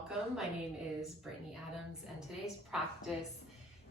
welcome. My name is Brittany Adams, and today's practice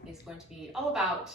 is going to be all about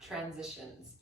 transitions.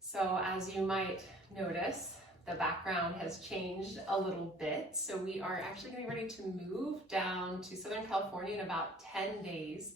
So as you might notice, the background has changed a little bit. So we are actually getting ready to move down to Southern California in about 10 days.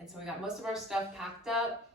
And so we got most of our stuff packed up,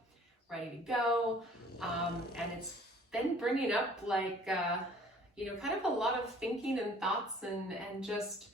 ready to go. And it's been bringing up kind of a lot of thinking and thoughts and just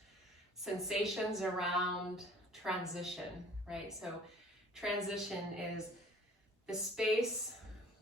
sensations around transition, right? So transition is the space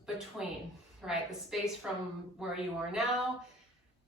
between, right? The space from where you are now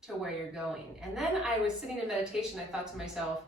to where you're going. And then I was sitting in meditation, I thought to myself,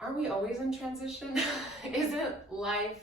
are we always in transition? Isn't life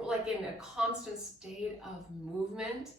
like in a constant state of movement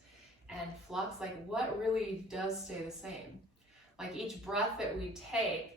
and flux? Like what really does stay the same? Like each breath that we take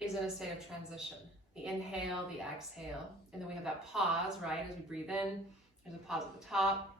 is in a state of transition. The inhale, the exhale, and then we have that pause, right? As we breathe in, there's a pause at the top.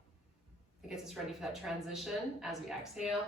It gets us ready for that transition. As we exhale,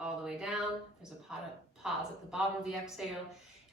all the way down, there's a pause at the bottom of the exhale,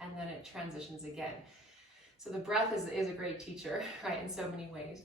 and then it transitions again. So the breath is a great teacher, right, in so many ways.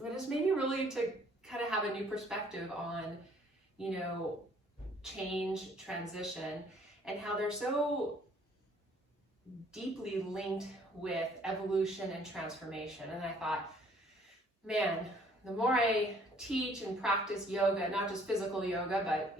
But it's made me really to kind of have a new perspective on, change, transition, and how they're so deeply linked with evolution and transformation. And I thought, man, the more I teach and practice yoga, not just physical yoga, but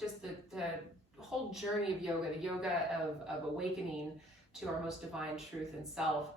just the whole journey of yoga, the yoga of awakening to our most divine truth and self,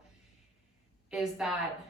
is that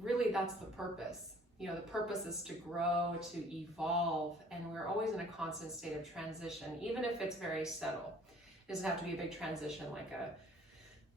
really that's the purpose. The purpose is to grow, to evolve, and we're always in a constant state of transition, even if it's very subtle. It doesn't have to be a big transition like a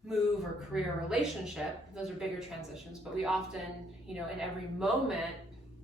move or career relationship. Those are bigger transitions, but we often, in every moment,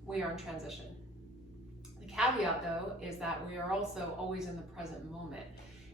we are in transition. The caveat, though, is that we are also always in the present moment.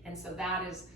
And so that is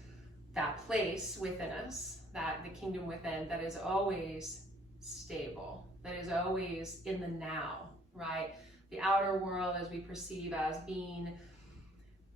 that place within us, that the kingdom within, that is always stable, that is always in the now, right? The outer world, as we perceive as being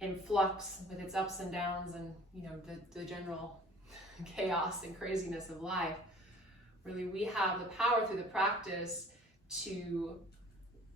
in flux with its ups and downs and, the general chaos and craziness of life, really we have the power through the practice to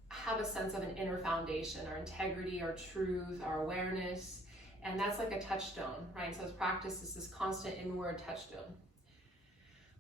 have a sense of an inner foundation, our integrity, our truth, our awareness, and that's like a touchstone, right? So as practice is this constant inward touchstone.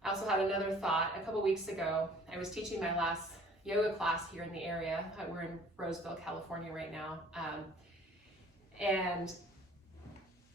I also had another thought. A couple weeks ago, I was teaching my last yoga class here in the area. We're in Roseville, California right now. And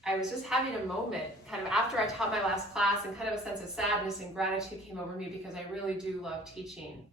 I was just having a moment kind of after I taught my last class, and kind of a sense of sadness and gratitude came over me because I really do love teaching.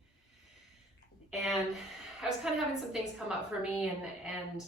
And I was kind of having some things come up for me, and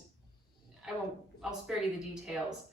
I'll spare you the details.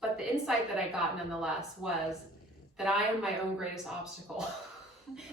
But the insight that I got nonetheless was that I am my own greatest obstacle.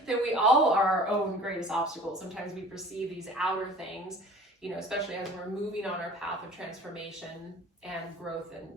That we all are our own greatest obstacles. Sometimes we perceive these outer things, especially as we're moving on our path of transformation and growth and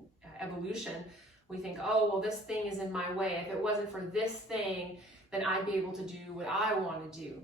evolution. We think, oh, well, this thing is in my way. If it wasn't for this thing, then I'd be able to do what I want to do.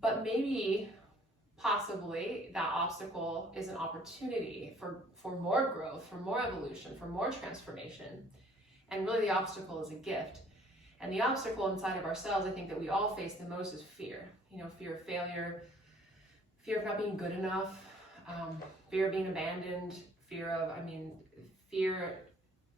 But maybe, possibly, that obstacle is an opportunity for more growth, for more evolution, for more transformation. And really the obstacle is a gift. And the obstacle inside of ourselves, I think that we all face the most is fear. Fear of failure, fear of not being good enough, fear of being abandoned, fear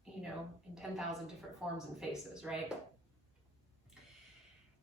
in 10,000 different forms and faces, right?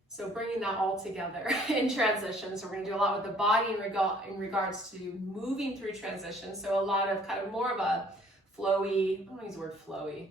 So bringing that all together in transition. So we're going to do a lot with the body in regards to moving through transition. So a lot of kind of more of a flowy, I don't want to use the word flowy.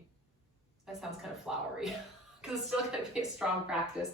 That sounds kind of flowery because it's still going to be a strong practice.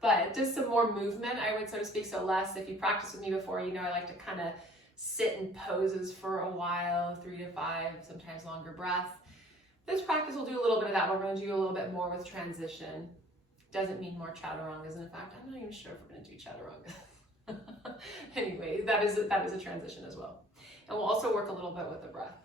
But just some more movement, I would, so to speak. So less, if you practiced with me before, I like to kind of sit in poses for a while, 3 to 5, sometimes longer breaths. This practice will do a little bit of that, but we're going to do a little bit more with transition. Doesn't mean more chaturangas, and in fact, I'm not even sure if we're going to do chaturanga. Anyway, that is a transition as well. And we'll also work a little bit with the breath.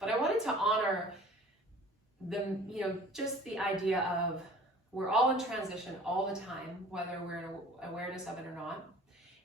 But I wanted to honor just the idea of we're all in transition all the time, whether we're in awareness of it or not.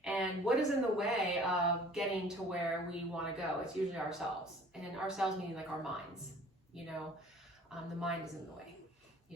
And what is in the way of getting to where we want to go? It's usually ourselves. And ourselves meaning like our minds, the mind is in the way.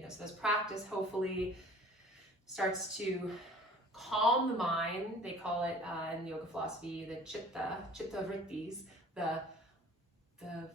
So this practice hopefully starts to calm the mind. They call it in yoga philosophy the chitta vrittis, the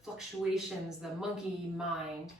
fluctuations, the monkey mind.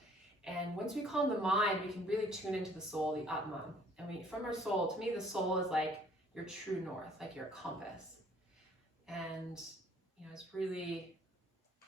And once we calm the mind, we can really tune into the soul, the Atman. And from our soul, to me, the soul is like your true north, like your compass. And it's really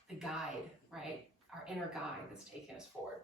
the guide, right? Our inner guide that's taking us forward.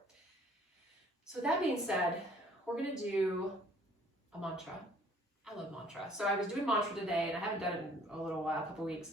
So that being said, we're gonna do a mantra. I love mantra. So I was doing mantra today, and I haven't done it in a little while, a couple weeks.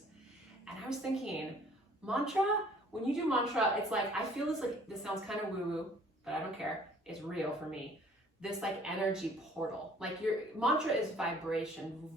And I was thinking, mantra, when you do mantra, it's like, I feel this sounds kind of woo-woo, but I don't care. It's real for me. This like energy portal. Like your mantra is vibration.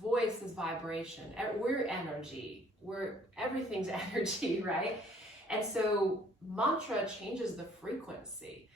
Voice is vibration. We're energy. Everything's energy, right? And so mantra changes the frequency.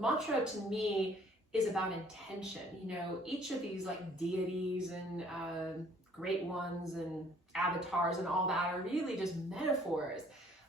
Mantra to me is about intention. Each of these like deities and great ones and avatars and all that are really just metaphors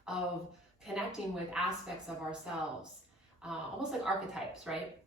of connecting with aspects of ourselves, almost like archetypes, right?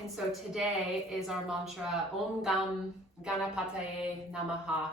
And so today is our mantra, Om Gam Ganapataye Namaha.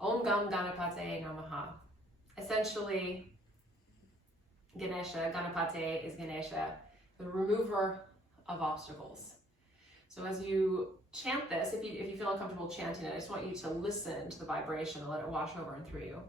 Om Gam Ganapataye Namaha. Essentially, Ganapate is Ganesha, the remover of obstacles. So as you chant this, if you feel uncomfortable chanting it, I just want you to listen to the vibration and let it wash over and through you.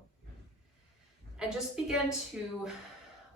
And just begin to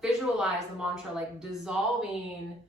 visualize the mantra like dissolving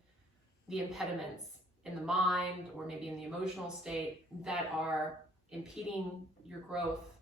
the impediments in the mind or maybe in the emotional state that are impeding your growth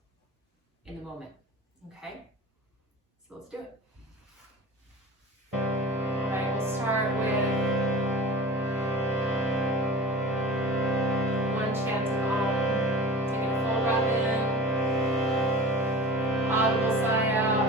in the moment. Okay? So let's do it. All right, we'll start with one chant of Om. Taking a full breath in. Audible sigh out.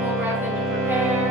Full breath in to prepare.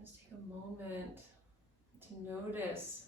Just take a moment to notice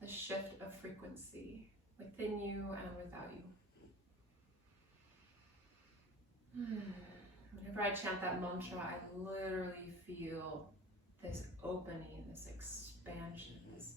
the shift of frequency within you and without you. Whenever I chant that mantra, I literally feel this opening, this expansion, this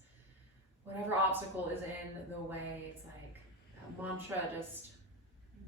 whatever obstacle is in the way. It's like that mantra just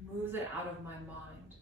moves it out of my mind.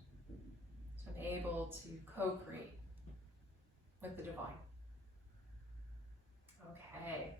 So I'm able to co-create with the divine. Okay.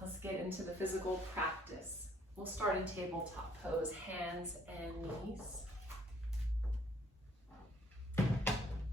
Let's get into the physical practice. We'll start in tabletop pose, hands and knees.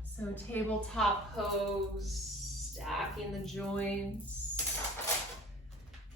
So tabletop pose, stacking the joints.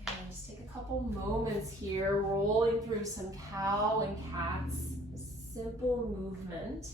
And just take a couple moments here, rolling through some cow and cats. A simple movement,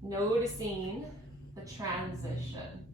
noticing the transition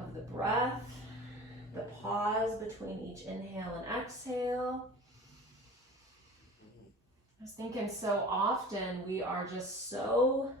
of the breath, the pause between each inhale and exhale. I was thinking so often we are just so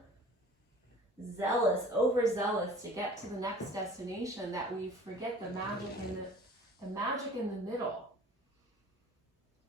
zealous, overzealous to get to the next destination that we forget the magic in the middle.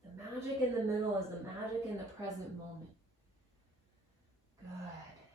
The magic in the middle is the magic in the present moment. Good.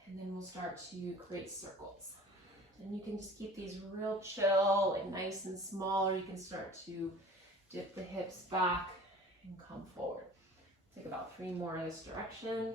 And then we'll start to create circles. And you can just keep these real chill and nice and small, or you can start to dip the hips back and come forward. Take about 3 more in this direction.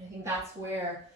I think that's where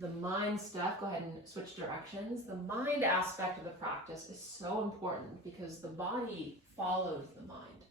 the mind stuff, go ahead and switch directions. The mind aspect of the practice is so important because the body follows the mind.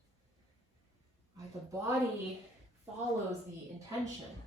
Right? The body follows the intention.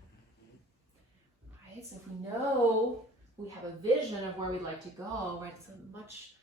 Right? So if we know we have a vision of where we'd like to go, right, it's much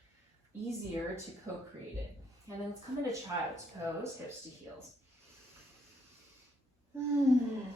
easier to co-create it. And then let's come into child's pose, hips to heels.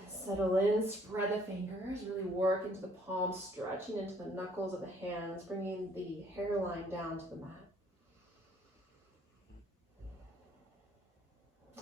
Settle in, spread the fingers, really work into the palms, stretching into the knuckles of the hands, bringing the hairline down to the mat.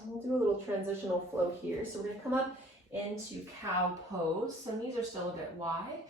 And we'll do a little transitional flow here. So we're going to come up into cow pose. So knees are still a bit wide.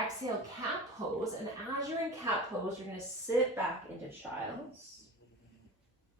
Exhale, cat pose. And as you're in cat pose, you're going to sit back into child's.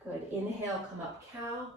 Good. Inhale, come up cow.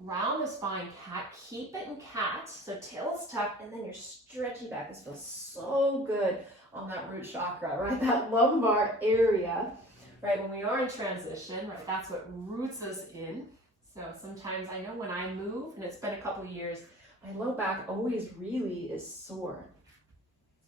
Round the spine, cat. Keep it in cat. So tail is tucked, and then you're stretching back. This feels so good on that root chakra, right? That lumbar area, right? When we are in transition, right? That's what roots us in. So sometimes I know when I move, and it's been a couple of years, my low back always really is sore.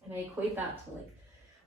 And I equate that to like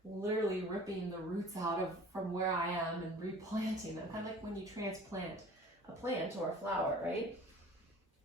literally ripping the roots out of from where I am and replanting them. Kind of like when you transplant a plant or a flower, right?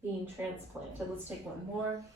Being transplanted. Let's take one more.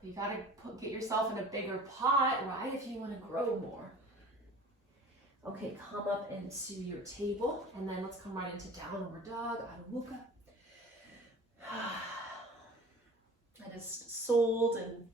But you gotta get yourself in a bigger pot, right? If you wanna grow more. Okay, come up into your table, and then let's come right into downward dog, Adho Mukha. I just sold and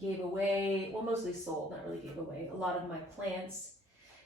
gave away, well, mostly sold, not really gave away, a lot of my plants,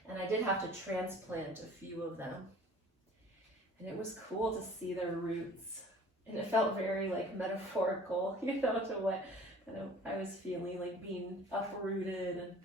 and I did have to transplant a few of them. And it was cool to see their roots, and it felt very like metaphorical, you know, to what kind of I was feeling, like being uprooted and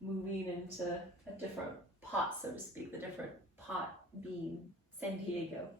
moving into a different pot, so to speak, the different pot being San Diego.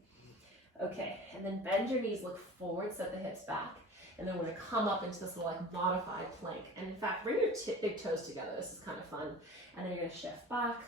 Okay, and then bend your knees, look forward, set the hips back, and then we're going to come up into this little like modified plank. And in fact, bring your big toes together. This is kind of fun. And then you're going to shift back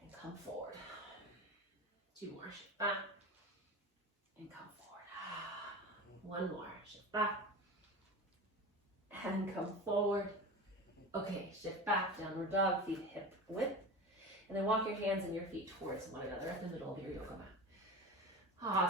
and come forward. 2 more, shift back and come forward. 1 more, shift back and come forward. Okay, shift back, downward dog, feet hip width. And then walk your hands and your feet towards one another at the middle of your yoga mat.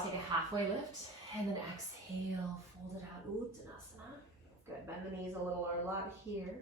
Take a halfway lift, and then exhale, fold it out, Uttanasana. Good, bend the knees a lot here.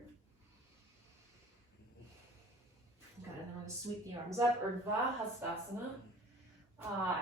Good, and then we're going to sweep the arms up, Urdhva Hastasana.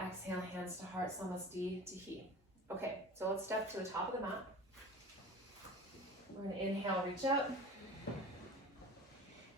Exhale, hands to heart, Samastiti He. Okay, so let's step to the top of the mat. We're going to inhale, reach up.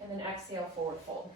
And then exhale, forward fold.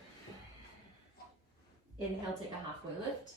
Inhale, take a halfway lift.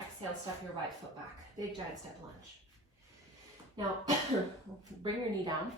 Exhale, step your right foot back. Big giant step lunge. Now, bring your knee down.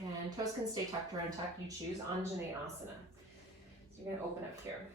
And toes can stay tucked or untucked. You choose Anjaneyasana. So you're going to open up here.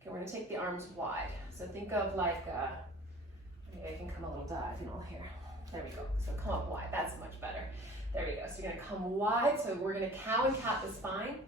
Okay, we're going to take the arms wide. So think of like, maybe I can come a little diagonal here. There we go. So come up wide. That's much better. There we go. So you're going to come wide. So we're going to cow and cat the spine.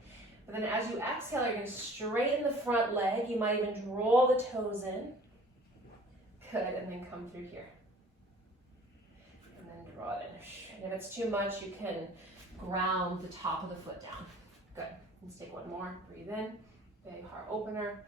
But then as you exhale, you're going to straighten the front leg. You might even draw the toes in. Good. And then come through here. And then draw it in. And if it's too much, you can ground the top of the foot down. Good. Let's take one more. Breathe in. Big heart opener.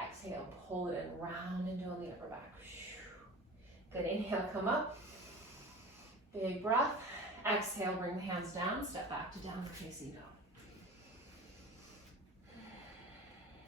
Exhale, pull it in, round into the upper back. Good, inhale, come up. Big breath. Exhale, bring the hands down, step back to downward facing dog.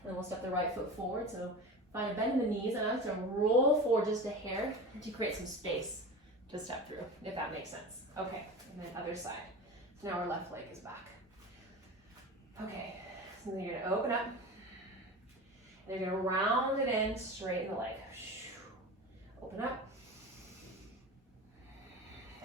Then we'll step the right foot forward, so find a bend in the knees, and I'm just gonna roll forward just a hair to create some space to step through, if that makes sense. Okay, and then other side. So now our left leg is back. Okay, so then you're gonna open up, and you're gonna round it in, straighten the leg. Open up,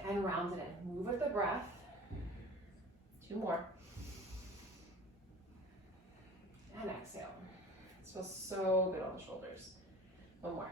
and round it in. Move with the breath. 2 more. And exhale. This feels so good on the shoulders. 1 more.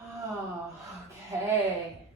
Oh, okay.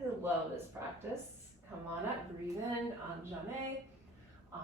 I love this practice. Come on up, breathe in, Anjane.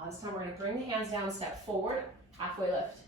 This time we're gonna bring the hands down, step forward, halfway lift.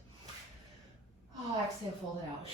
Oh, exhale, fold it out.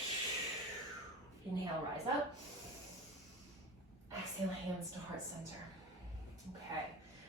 Inhale, rise up. Exhale, hands to heart center. Okay,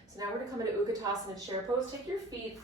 so now we're gonna come into Utkatasana chair pose. Take your feet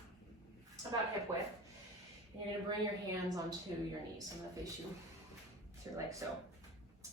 about hip width. And you're gonna bring your hands onto your knees. So I'm gonna face you like so.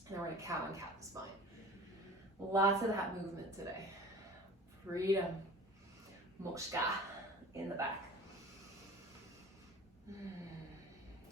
And we're gonna cow and cat the spine. Lots of that movement today. Freedom. Moksha in the back.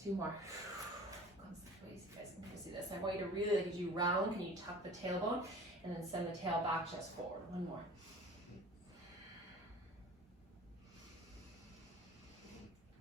2 more. Ways you guys can see this. And I want you to really, like, as you round, can you tuck the tailbone and then send the tail back, chest forward. 1 more.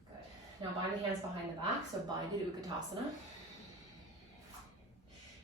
Good. Now bind the hands behind the back, so bind it Utkatasana.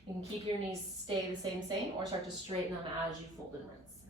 You can keep your knees stay the same, or start to straighten them as you fold and rinse.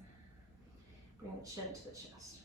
Bring the chin to the chest.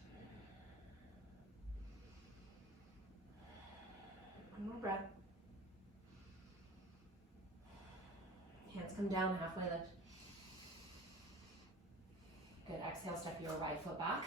1 more breath. Hands come down, halfway lift. Good, exhale, step your right foot back.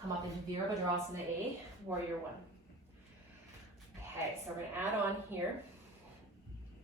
Come up into Virabhadrasana A, Warrior 1. Okay, so we're gonna add on here.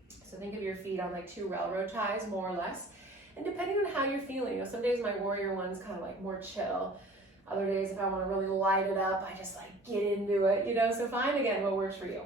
So think of your feet on like 2 railroad ties, more or less. And depending on how you're feeling, you know, some days my Warrior 1's kind of like more chill. Other days, if I want to really light it up, I just like get into it, you know? So find again what works for you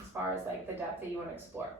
as far as like the depth that you want to explore.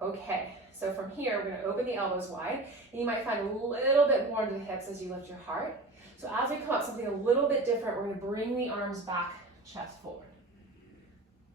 Okay, so from here, we're gonna open the elbows wide, and you might find a little bit more into the hips as you lift your heart. So as we come up, something a little bit different, we're gonna bring the arms back, chest forward.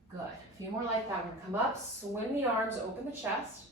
Good, a few more like that. We're gonna come up, swim the arms, open the chest,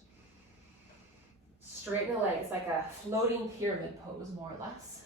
straighten the legs. It's like a floating pyramid pose, more or less.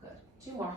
Good, 2 more.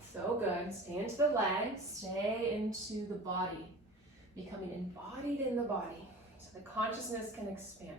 So good, stay into the legs, stay into the body, becoming embodied in the body, so the consciousness can expand.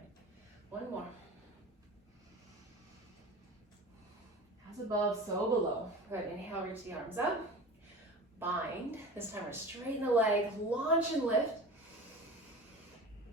1 more. As above, so below. Good, inhale, reach the arms up. Bind. This time we're straighten the leg, launch and lift.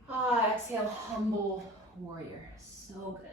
Exhale, humble warrior. So good.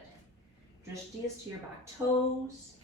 Drishti is to your back toes.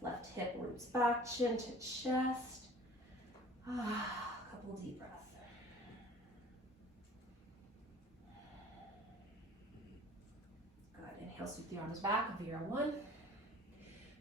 Left hip roots back, chin to chest. Couple deep breaths. Good, inhale, sweep the arms back, Vira 1.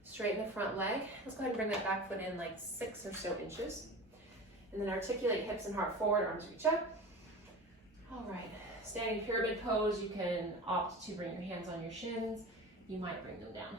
Straighten the front leg. Let's go ahead and bring that back foot in like 6 or so inches. And then articulate hips and heart forward, arms reach up. All right, standing pyramid pose, you can opt to bring your hands on your shins. You might bring them down.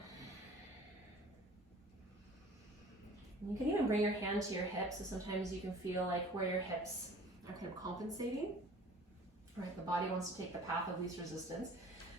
You can even bring your hand to your hips, so sometimes you can feel like where your hips are kind of compensating. Right, the body wants to take the path of least resistance.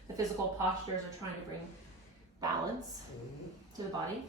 The physical postures are trying to bring balance to the body,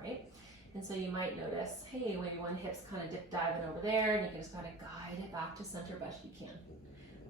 right? And so you might notice, hey, maybe one hip's kind of diving over there, and you can just kind of guide it back to center best you can.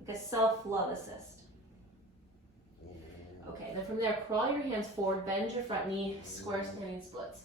Like a self-love assist. Okay, then from there, crawl your hands forward, bend your front knee, square standing splits.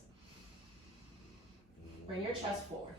Bring your chest forward.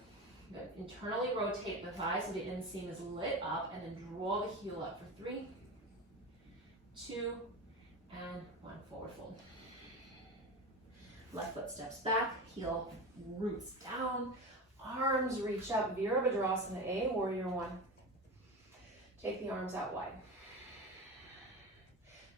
Good. Internally rotate the thighs so the inseam is lit up, and then draw the heel up for 3, 2, and 1. Forward fold. Left foot steps back, heel roots down, arms reach up, Virabhadrasana A, Warrior 1. Take the arms out wide.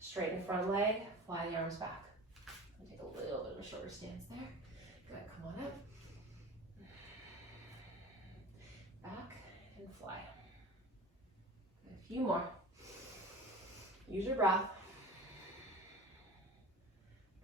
Straighten front leg, fly the arms back. Take a little bit of a shorter stance there. Good, come on up. back and fly. A few more. Use your breath.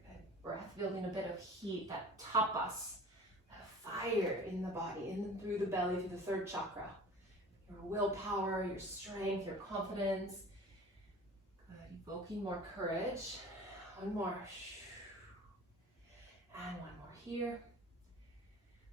Good. Breath building a bit of heat, that tapas, that fire in the body, in and through the belly, through the third chakra. Your willpower, your strength, your confidence. Good. Evoking more courage. One more. And one more here.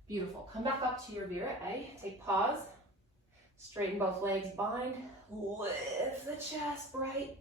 Beautiful. Come back up to your Virya. Take pause. Straighten both legs, bind. Lift the chest bright.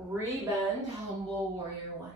Rebend, humble warrior one.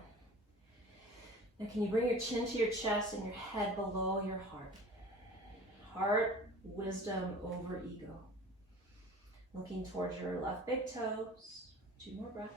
Now can you bring your chin to your chest and your head below your heart? Heart, wisdom over ego. Looking towards your left big toes. 2 more breaths.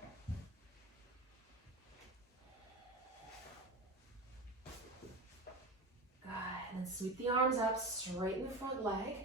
Good, and then sweep the arms up, straighten the front leg.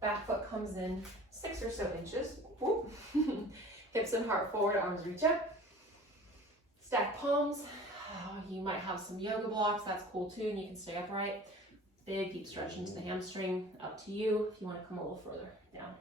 Back foot comes in 6 or so inches. Whoop. Hips and heart forward, arms reach up. Stack palms. You might have some yoga blocks, that's cool too, and you can stay upright. Big deep stretch into the hamstring, up to you if you want to come a little further down.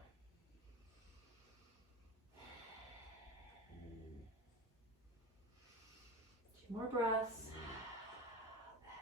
Two more breaths.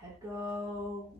Head go.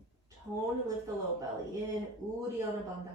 Tone and lift the low belly in. Uddiyana Bandha.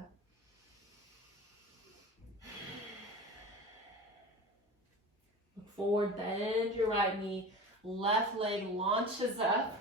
Look forward, bend your right knee. Left leg launches up.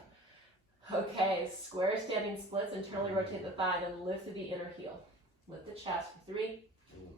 Okay, square standing splits. Internally rotate the thigh and lift through the inner heel. Lift the chest for 3, 2,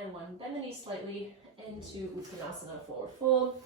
and 1. Bend the knees slightly into Uttanasana, forward fold.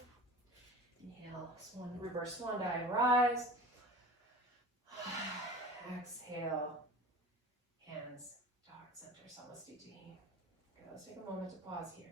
Inhale, swan, reverse swan dive, rise. Exhale, hands to heart center, Samastiti. Okay, let's take a moment to pause here.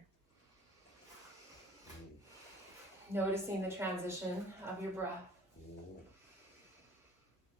Noticing the transition of your breath.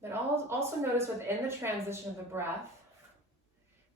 But also notice within the transition of the breath,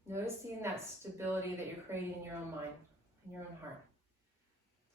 noticing that stability that you're creating in your own mind, in your own heart.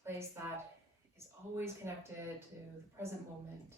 A place that is always connected to the present moment.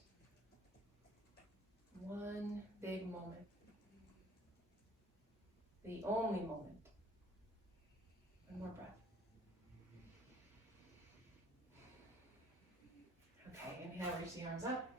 One big moment. The only moment. One more breath. Okay, inhale, reach the arms up.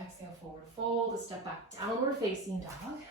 Exhale, forward fold, a step back, downward facing dog.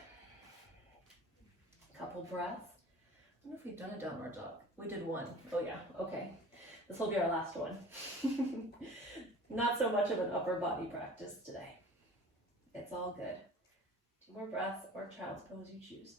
Couple breaths. I don't know if we've done a downward dog. We did one. Oh yeah, okay. This will be our last one. Not so much of an upper body practice today. It's all good. 2 more breaths or child's pose, you choose.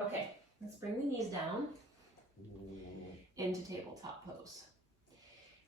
Okay, let's bring the knees down into tabletop pose.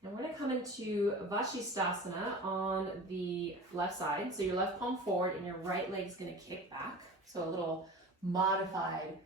Now we're going to come into Vashisthasana on the left side. So your left palm forward and your right leg is going to kick back. So a little modified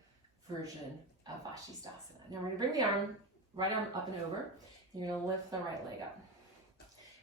version of Vashisthasana. Now we're going to bring the right arm up and over. You're going to lift the right leg up.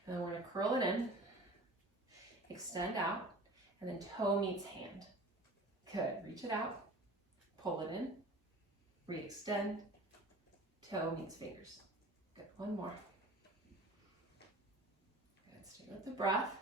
And then we're going to curl it in, extend out, and then toe meets hand. Good. Reach it out, pull it in, re-extend, toe meets fingers. Good. One more. Good. Stay with the breath.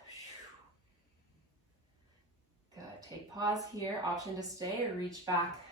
Good. Take pause here. Option to stay or reach back,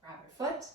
grab your foot.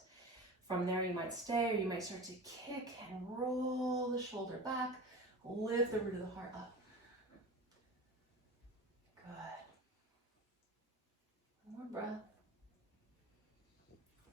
From there you might stay or you might start to kick and roll the shoulder back. Lift the root of the heart up. Good. One more breath.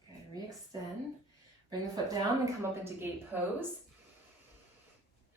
Okay, re-extend. Bring the foot down and come up into gate pose.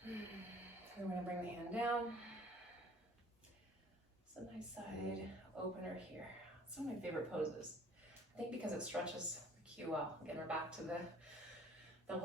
We're going to bring the hand down. It's a nice side opener here. It's one of my favorite poses. I think because it stretches the Q well. Again, we're back to the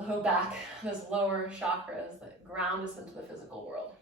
low back, those lower chakras that ground us into the physical world.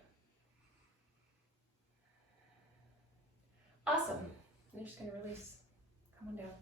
Awesome. You're just going to release. Come on down.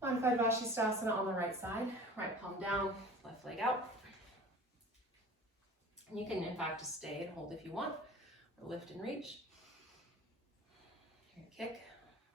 Modified Vashisthasana on the right side. Right palm down, left leg out. And you can, in fact, just stay and hold if you want, or lift and reach. Here, kick,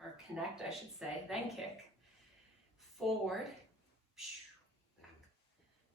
or connect, I should say, then kick. Forward.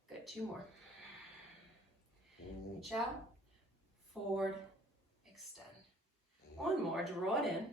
Good, 2 more. Reach out, forward, extend. One more, draw it in.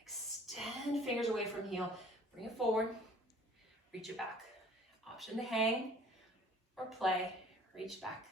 Extend fingers away from heel. Bring it forward, reach it back. Option to hang or play, reach back.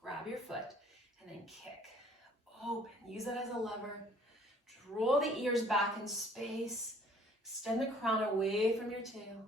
Grab your foot and then kick. Open, use it as a lever. Draw the ears back in space. Extend the crown away from your tail.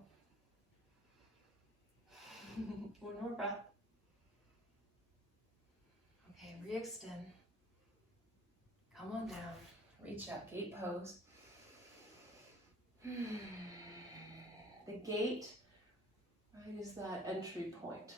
One more breath. Okay, re-extend. Come on down. Reach up, gate pose. The gate, right, is that entry point.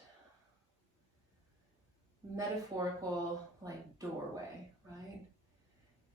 Metaphorical, like doorway, right?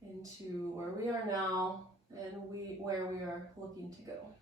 Into where we are now and where we are looking to go.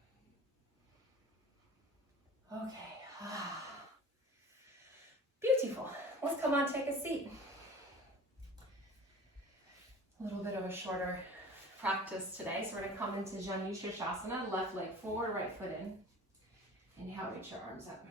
Okay. Beautiful. Let's come on, take a seat. A little bit of a shorter practice today. So we're going to come into Janu Shirshasana, left leg forward, right foot in. Inhale, reach your arms up.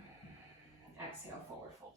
Exhale, forward fold.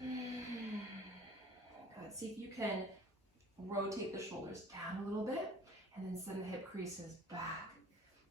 Good. See if you can rotate the shoulders down a little bit and then send the hip creases back.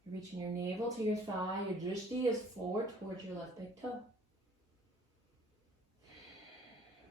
You're reaching your navel to your thigh. Your drishti is forward towards your left big toe.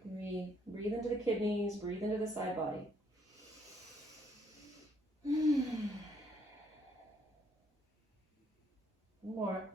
Breathe into the kidneys, breathe into the side body. One more.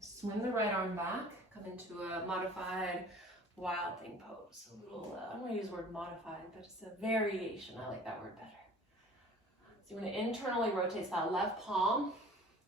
Swing the right arm back, come into a modified wild thing pose. A little, I'm going to use the word modified, but it's a variation. I like that word better. So you're going to internally rotate so that left palm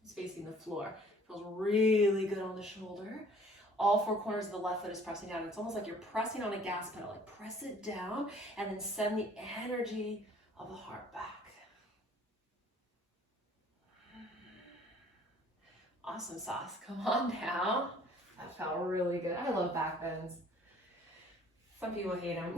is facing the floor. Feels really good on the shoulder. All four corners of the left foot is pressing down. It's almost like you're pressing on a gas pedal. Like press it down and then send the energy of the heart back. Awesome sauce. Come on down. That felt really good. I love back bends. Some people hate them.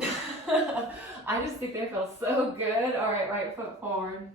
I just think they feel so good. All right, right foot forward.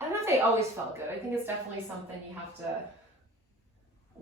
I don't know if they always felt good. I think it's definitely something you have to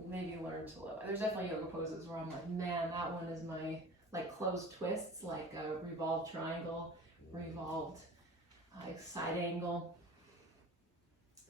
maybe learn to love. There's definitely yoga poses where I'm like, man, that one is my, like closed twists, like a revolved triangle, revolved side angle.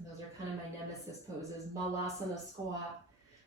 Those are kind of my nemesis poses. Malasana squat,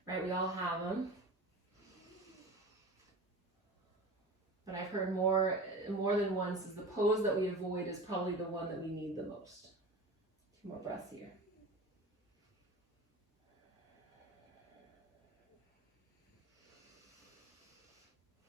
right? We all have them. But I've heard more than once is the pose that we avoid is probably the one that we need the most. 2 more breaths here.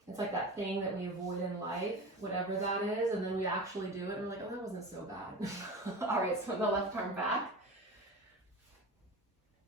It's like that thing that we avoid in life, whatever that is, and then we actually do it and we're like, oh, that wasn't so bad. All right, so the left arm back.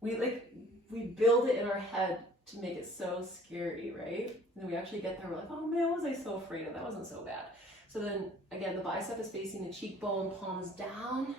We build it in our head to make it so scary, right? And then we actually get there, we're like, oh man, was I so afraid of that? Wasn't so bad. So then again, the bicep is facing the cheekbone, palms down.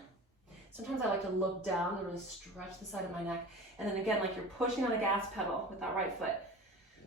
Sometimes I like to look down and really stretch the side of my neck. And then again, like you're pushing on the gas pedal with that right foot.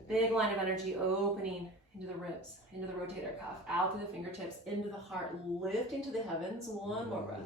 Big line of energy opening into the ribs, into the rotator cuff, out through the fingertips, into the heart, lifting to the heavens. One more breath.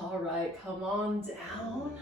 All right, come on down.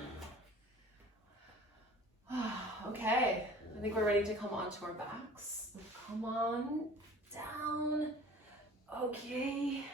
Okay, I think we're ready to come onto our backs. Come on down. Okay.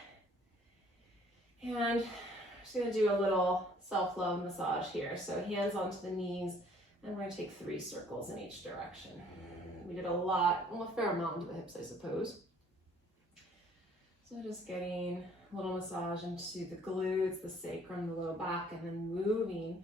And just gonna do a little self-love massage here. So hands onto the knees, and we're gonna take 3 circles in each direction. We did a lot, well, a fair amount into the hips, I suppose. So just getting a little massage into the glutes, the sacrum, the low back, and then moving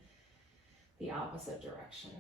the opposite direction.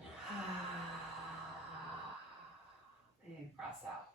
Big breath out.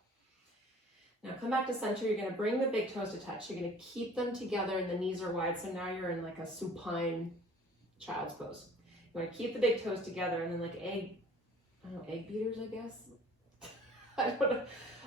Now come back to center. You're going to bring the big toes to touch. You're going to keep them together and the knees are wide. So now you're in like a supine child's pose. You want to keep the big toes together and then like egg beaters, I guess. I don't know.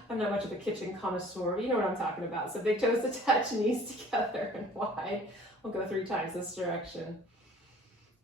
I'm not much of a kitchen connoisseur, but you know what I'm talking about. So big toes to touch, knees together and wide. We'll go 3 times this direction.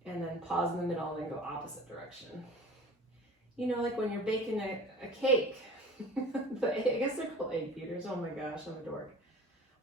And then pause in the middle and then go opposite direction. You know, like when you're baking a cake. I guess they're called egg beaters. Oh my gosh, I'm a dork.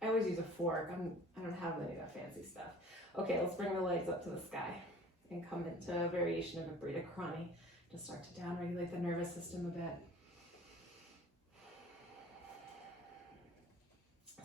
I always use a fork. I don't have any of that fancy stuff. Okay, let's bring the legs up to the sky and come into a variation of a Brita Karani to start to downregulate the nervous system a bit.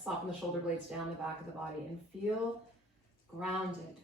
Soften the shoulder blades down the back of the body and feel grounded.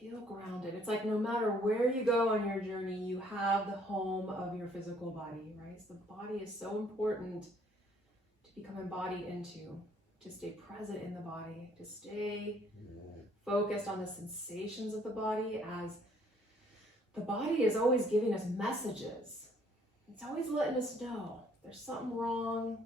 Feel grounded. It's like no matter where you go on your journey, you have the home of your physical body, right? So the body is so important to become embodied into, to stay present in the body, to stay focused on the sensations of the body, as the body is always giving us messages. It's always letting us know there's something wrong,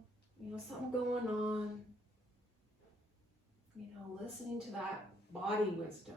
something going on. Listening to that body wisdom.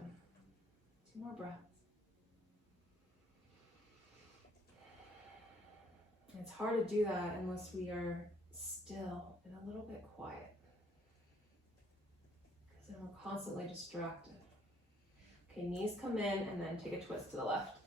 2 more breaths. And it's hard to do that unless we are still and a little bit quiet. Because then we're constantly distracted. Okay, knees come in and then take a twist to the left.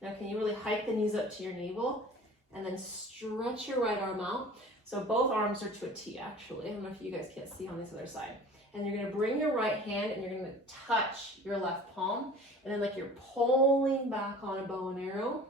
Now, can you really hike the knees up to your navel and then stretch your right arm out? So both arms are to a T, actually. I don't know if you guys can't see on this other side. And you're going to bring your right hand and you're going to touch your left palm. And then like you're pulling back on a bow and arrow,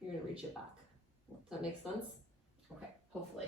you're going to reach it back. Does that make sense? Okay, hopefully.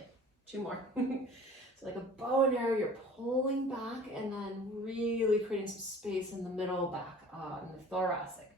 2 more. So like a bow and arrow, you're pulling back and then really creating some space in the middle back, in the thoracic.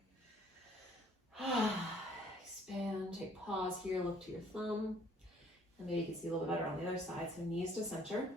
Expand, take pause here, look to your thumb. And maybe you can see a little bit better on the other side. So knees to center.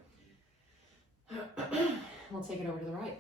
We'll take it over to the right.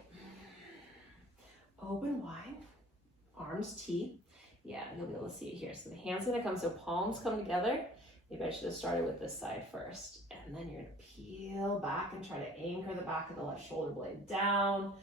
Open wide, arms T. Yeah, you'll be able to see it here. So the hand's gonna come, so palms come together. Maybe I should have started with this side first. And then you're gonna peel back and try to anchor the back of the left shoulder blade down.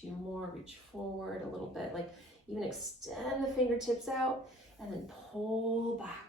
2 more, reach forward a little bit. Like even extend the fingertips out and then pull back.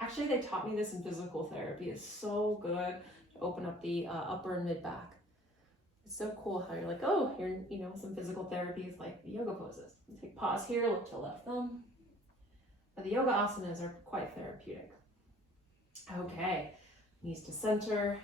Actually, they taught me this in physical therapy. It's so good to open up the upper and mid back. It's so cool how you're like, oh, you're, some physical therapies like the yoga poses. You take pause here, look to left thumb. But the yoga asanas are quite therapeutic. Okay, knees to center,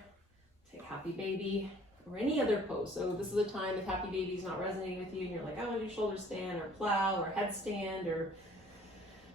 take happy baby, or any other pose. So this is a time if happy baby is not resonating with you and you're like, I want to do shoulder stand or plow or headstand or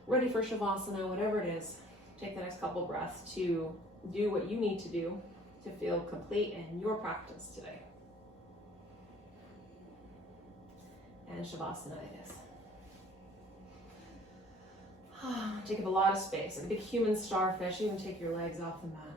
ready for shavasana, whatever it is. Take the next couple breaths to do what you need to do to feel complete in your practice today. And shavasana it is. Take up a lot of space, like a big human starfish. Even take your legs off the mat.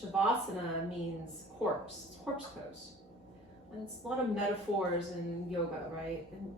Shavasana means corpse. It's corpse pose. And it's a lot of metaphors in yoga, right? And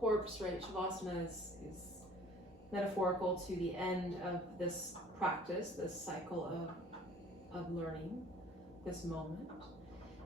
corpse, right? Shavasana is metaphorical to the end of this practice, this cycle of learning, this moment,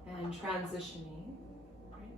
and transitioning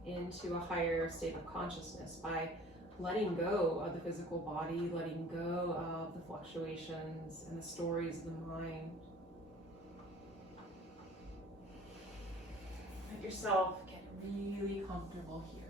into a higher state of consciousness by letting go of the physical body, letting go of the fluctuations and the stories of the mind. Let yourself get really comfortable here.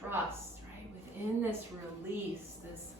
Trust, right? Within this release, this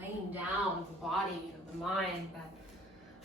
laying down of the body, of the mind, that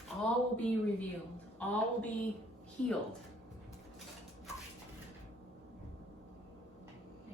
all will be revealed, all will be healed.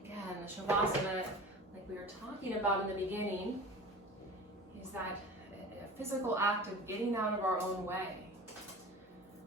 Again, the Shavasana, like we were talking about in the beginning, is that a physical act of getting out of our own way.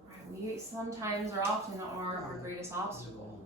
Right? We sometimes or often are our greatest obstacle.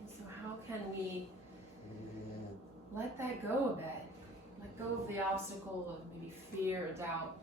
Right? So how can we let that go a bit? Let go of the obstacle of maybe fear or doubt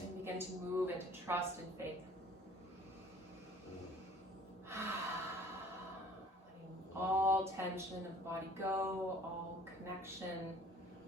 and begin to move into trust and faith. Letting all tension of the body go, all connection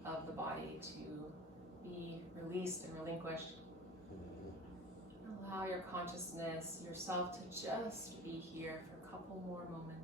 of the body to be released and relinquished. Allow your consciousness, yourself, to just be here for a couple more moments.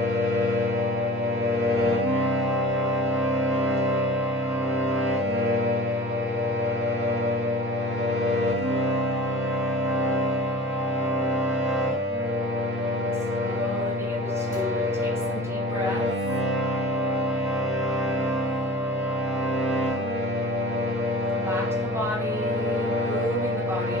to the body, moving the body.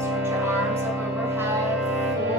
Stretch your arms up overhead,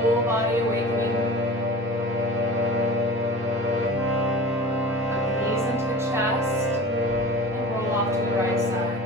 full body awakening. Hug the knees into the chest and roll off to the right side.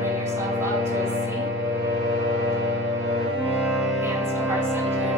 Bring yourself up to a seat. Hands to heart center.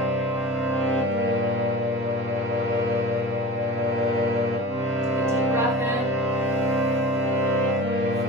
Take a deep breath in.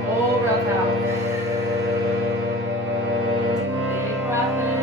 Full breath out. Take a big breath in.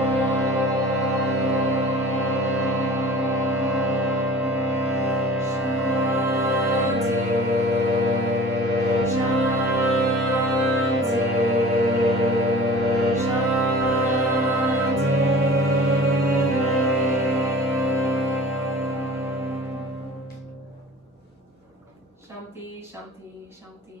Shanti, Shanti, Shanti.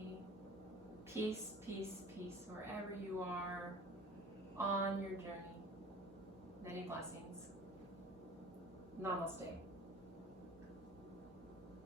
Peace, peace, peace, wherever you are on your journey. Many blessings. Namaste.